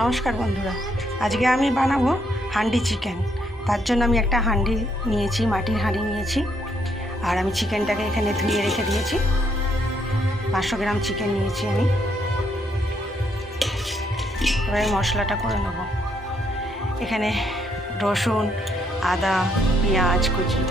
নমস্কার বন্ধুরা, আজকে আমি বানাবো হান্ডি চিকেন। তার জন্য আমি একটা হান্ডি নিয়েছি, মাটির হাঁড়ি নিয়েছি। আর আমি চিকেনটাকে এখানে ধুয়ে রেখে দিয়েছি। 500 গ্রাম চিকেন নিয়েছি আমি। এবারে মশলাটা করে নেব। এখানে রসুন, আদা, পেঁয়াজ কুচি,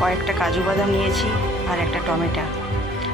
কয়েকটা কাজু বাদাম নিয়েছি, আর একটা টমেটো,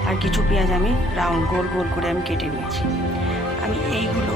আর কিছু পেঁয়াজ আমি রাউন্ড গোল গোল করে আমি কেটে নিয়েছি। আমি এইগুলো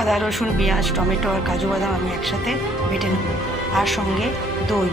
আদা, রসুন, পেঁয়াজ, টমেটো আর কাজু বাদাম আমি একসাথে বেটে নেব। আর সঙ্গে দই,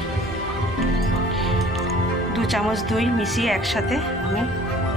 2 চামচ দই মিশিয়ে একসাথে আমি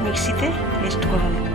মিক্সিতে পেস্ট করে নেব।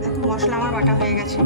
দেখো মশলা আমার বাটা হয়ে গেছে।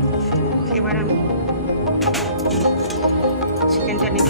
এবার আমি চিকেনটা নেব।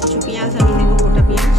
কিছু পেঁয়াজ আমি দেবো, গোটা পেঁয়াজ,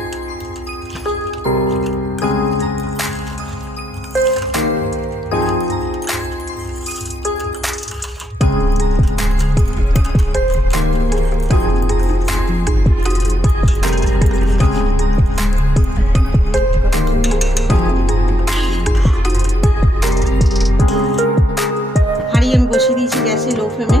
বসিয়ে দিয়েছি গ্যাসে লো ফ্লেমে।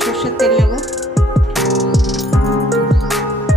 সর্ষের তেল নেব।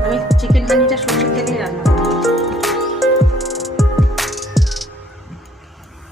আমি চিকেন হান্ডিটা সর্ষের তেলেই রান্না করব।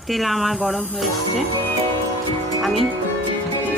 তেল আমার গরম হয়ে এসছে। আমি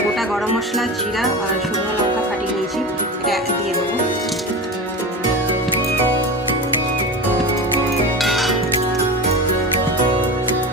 গোটা গরম মশলা, জিরা আর শুকনো লঙ্কা ফাটিয়ে নিয়েছি, এটা দিয়ে দেবো।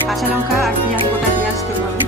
কাঁচা লঙ্কা আর পেঁয়াজ, গোটা পেঁয়াজ দেবো আমি।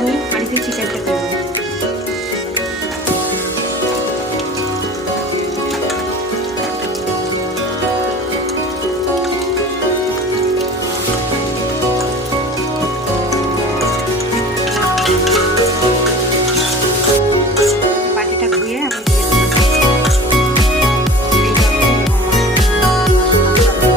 আমি হাঁড়িতে চিকেনটা দেব।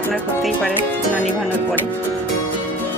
আপনারা করতেই পারেন উনুন নিভানোর পরে।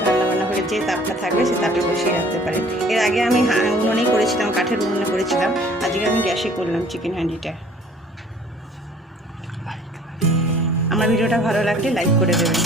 রান্নাবান্না করে যে তাপটা থাকবে সে তাপে বসিয়ে রাখতে পারেন। এর আগে আমি উনুনেই করেছিলাম, কাঠের উনুনে করেছিলাম, আজকে আমি গ্যাসে করলাম চিকেন হ্যান্ডিটা। আমার ভিডিওটা ভালো লাগলে লাইক করে দেবেন।